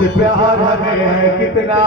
तुमसे प्यार हमें है कितना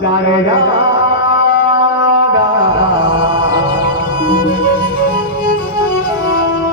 जाने जाना,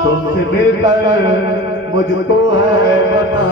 तुमसे मिलकर मुझको है पता,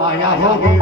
माया होगी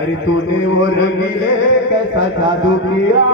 अरे तूने वो रंगीले कैसा जादू किया,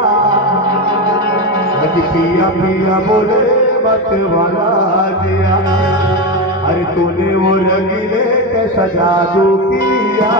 अज पिया पिया बोले मत वाला दिया। अरे तूने वो रंगीले कैसा जादू किया,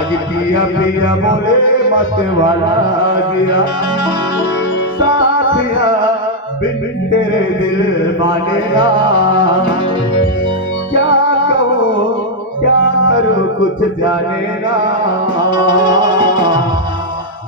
अज पिया पिया बोले मत वाला दिया। साथिया बिन तेरे दिल मानेगा, क्या कहूँ क्या करूँ कुछ जाने ना।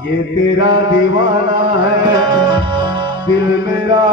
ये तेरा दीवाना है, दिल मेरा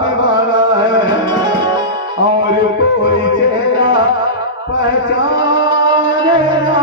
दीवाना है, और कोई चेहरा पहचाने ना।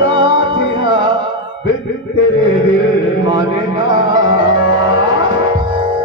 साथिया बिन तेरे दिल माने ना,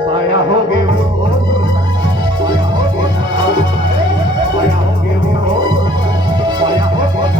माया हो गई वो, माया हो गई, माया हो गई वो, माया हो गई।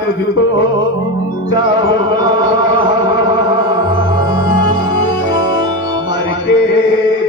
तुझको चाहूंगा, मर के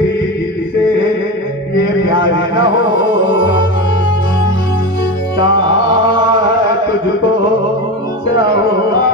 भी दिल से ये प्यार न होगा। तुझको चाहूंगा,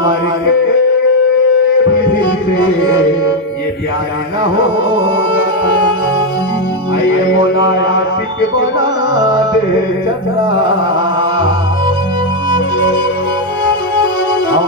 मर के भी दिल से ये प्यार न होगा। ये मौला आशिक बना दे चंदा,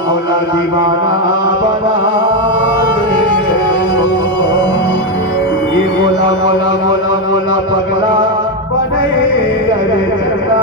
मौला दीवाना बना दे। ये मौला मौला मौला मौला पगला बने रे चंदा,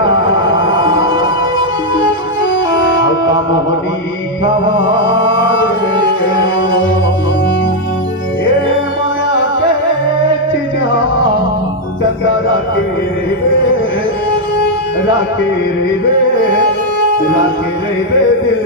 हल्का मोहनी खवा दे। ये माया के चिजा चंदा राखे रे दिल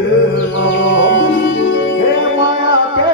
हे माया के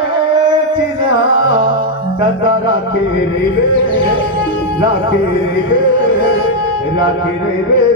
चिन्हा, चंदा राखे रे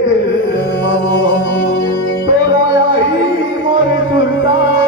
दिल तोरा आई मोर सुल्तान।